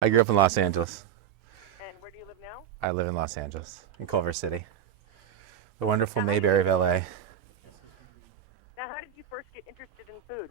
I grew up in Los Angeles. And where do you live now? I live in Los Angeles, in Culver City, the wonderful Now, how do you, Mayberry of LA. now, how did you first get interested in food?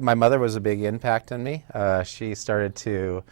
My mother was a big impact on me. She started to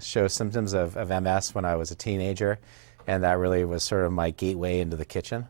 show symptoms of MS when I was a teenager, and that really was sort of my gateway into the kitchen.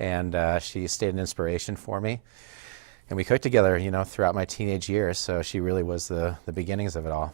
And she stayed an inspiration for me. And we cooked together, throughout my teenage years. So she really was the beginnings of it all.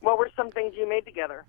What were some things you made together?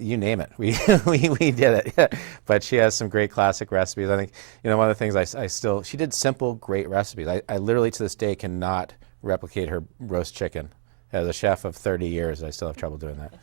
You name it, we did it. But she has some great classic recipes. I think one of the things she did simple, great recipes. I literally to this day cannot replicate her roast chicken. As a chef of 30 years, I still have trouble doing that.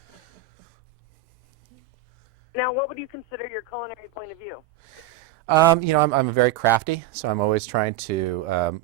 Now, what would you consider your culinary point of view? I'm very crafty, so I'm always trying to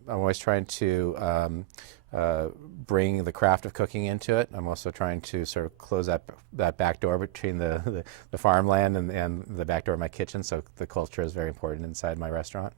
bring the craft of cooking into it. I'm also trying to sort of close that back door between the farmland and the back door of my kitchen. So the culture is very important inside my restaurant.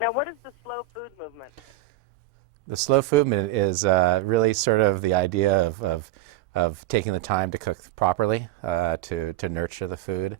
Now, what is the slow food movement? The slow food movement is really sort of the idea of taking the time to cook properly, to nurture the food.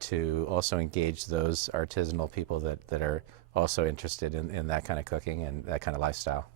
To also engage those artisanal people that are also interested in that kind of cooking and that kind of lifestyle.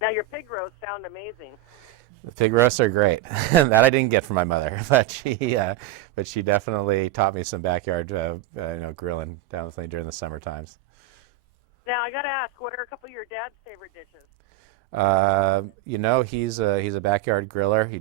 Now, your pig roasts sound amazing. The pig roasts are great. That I didn't get from my mother, but she definitely taught me some backyard grilling down during the summer times. Now, I got to ask, what are a couple of your dad's favorite dishes? He's a backyard griller. He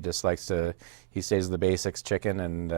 stays with the basics, chicken, and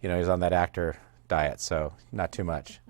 he's on that actor diet, so not too much.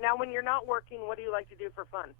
Now, when you're not working, what do you like to do for fun?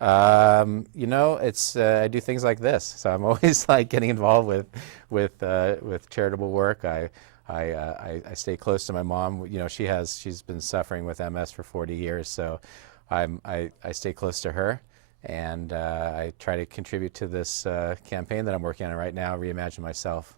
I do things like this, so I'm always like getting involved with charitable work. I stay close to my mom. She's been suffering with MS for 40 years, so I stay close to her. And I try to contribute to this campaign that I'm working on right now, Reimagine Myself.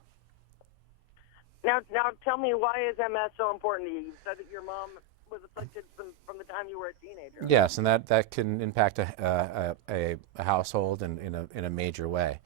Now, tell me, why is MS so important to you? You said that your mom was afflicted from the time you were a teenager. Yes, and that can impact a household in a major way.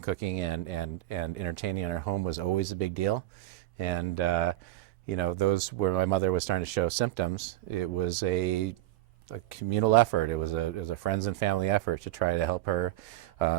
Cooking and entertaining in our home was always a big deal, and those where my mother was starting to show symptoms, it was a communal effort. It was a friends and family effort to try to help her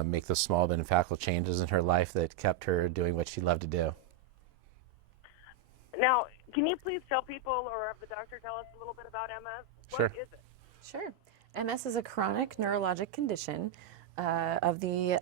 make those small but impactful changes in her life that kept her doing what she loved to do. Now, can you please tell people, or have the doctor tell us a little bit about MS? Sure. What is it? Sure. MS is a chronic neurologic condition of the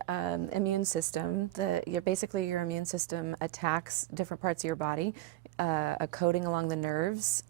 immune system. Your immune system attacks different parts of your body, a coating along the nerves,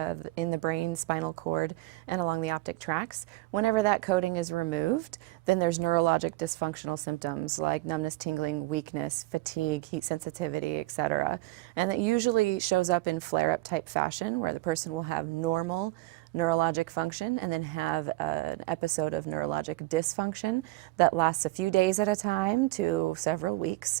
in the brain, spinal cord, and along the optic tracts. Whenever that coating is removed, then there's neurologic dysfunctional symptoms like numbness, tingling, weakness, fatigue, heat sensitivity, etc. And that usually shows up in flare-up type fashion, where the person will have normal neurologic function and then have an episode of neurologic dysfunction that lasts a few days at a time to several weeks,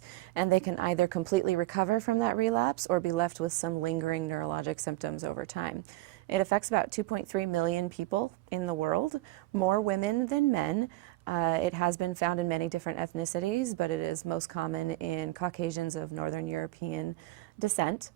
and they can either completely recover from that relapse or be left with some lingering neurologic symptoms over time. It affects about 2.3 million people in the world, more women than men. It has been found in many different ethnicities, but it is most common in Caucasians of Northern European descent.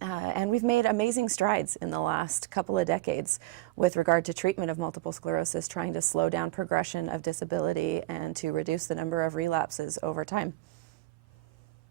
And we've made amazing strides in the last couple of decades with regard to treatment of multiple sclerosis, trying to slow down progression of disability and to reduce the number of relapses over time.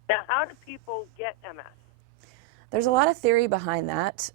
Now, how do people get MS? There's a lot of theory behind that.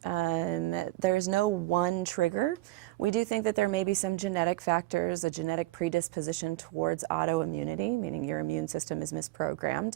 There's no one trigger. We do think that there may be some genetic factors, a genetic predisposition towards autoimmunity, meaning your immune system is misprogrammed.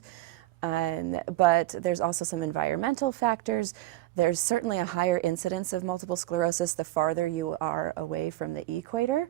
But there's also some environmental factors. There's certainly a higher incidence of multiple sclerosis the farther you are away from the equator.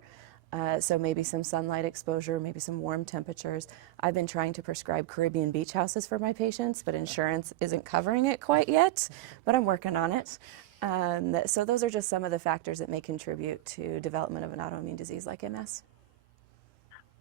So maybe some sunlight exposure, maybe some warm temperatures. I've been trying to prescribe Caribbean beach houses for my patients, but insurance isn't covering it quite yet, but I'm working on it. So those are just some of the factors that may contribute to development of an autoimmune disease like MS.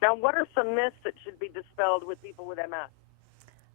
Now, what are some myths that should be dispelled with people with MS?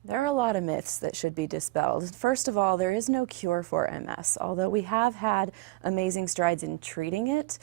There are a lot of myths that should be dispelled. First of all, there is no cure for MS. Although we have had amazing strides in treating it,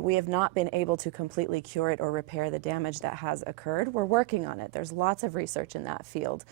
We have not been able to completely cure it or repair the damage that has occurred. We're working on it. There's lots of research in that field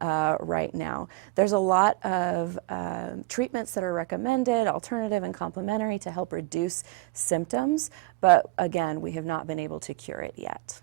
right now. There's a lot of treatments that are recommended, alternative and complementary, to help reduce symptoms, but again, we have not been able to cure it yet.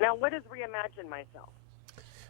Now, what is Reimagine Myself?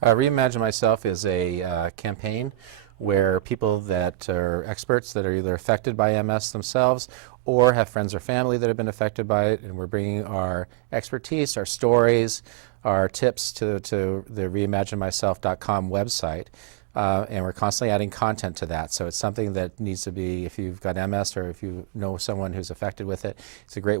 Reimagine Myself is a campaign where people that are experts that are either affected by MS themselves or have friends or family that have been affected by it, and we're bringing our expertise, our stories, our tips to the reimaginemyself.com website, and we're constantly adding content to that. So it's something that needs to be, if you've got MS or if you know someone who's affected with it, it's a great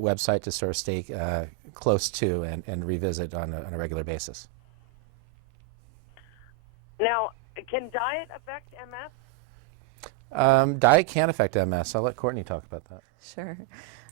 website to sort of stay close to and revisit on a regular basis. Now, can diet affect MS? Diet can affect MS. I'll let Courtney talk about that. Sure.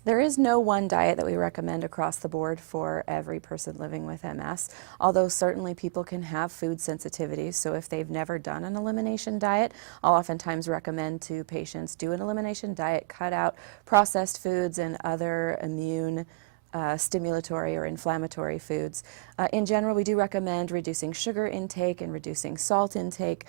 There is no one diet that we recommend across the board for every person living with MS, although certainly people can have food sensitivities. So if they've never done an elimination diet, I'll oftentimes recommend to patients do an elimination diet, cut out processed foods and other immune stimulatory or inflammatory foods. In general, we do recommend reducing sugar intake and reducing salt intake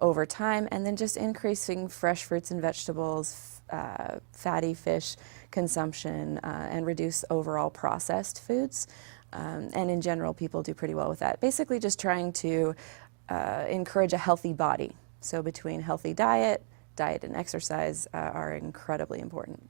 over time, and then just increasing fresh fruits and vegetables, fatty fish consumption, and reduce overall processed foods. And in general, people do pretty well with that. Basically just trying to encourage a healthy body. So between healthy diet and exercise are incredibly important.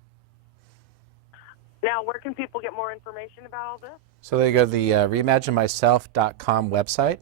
Now, where can people get more information about all this? So they go to the reimaginemyself.com website,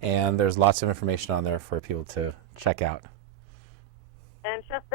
and there's lots of information on there for people to check out. And Chef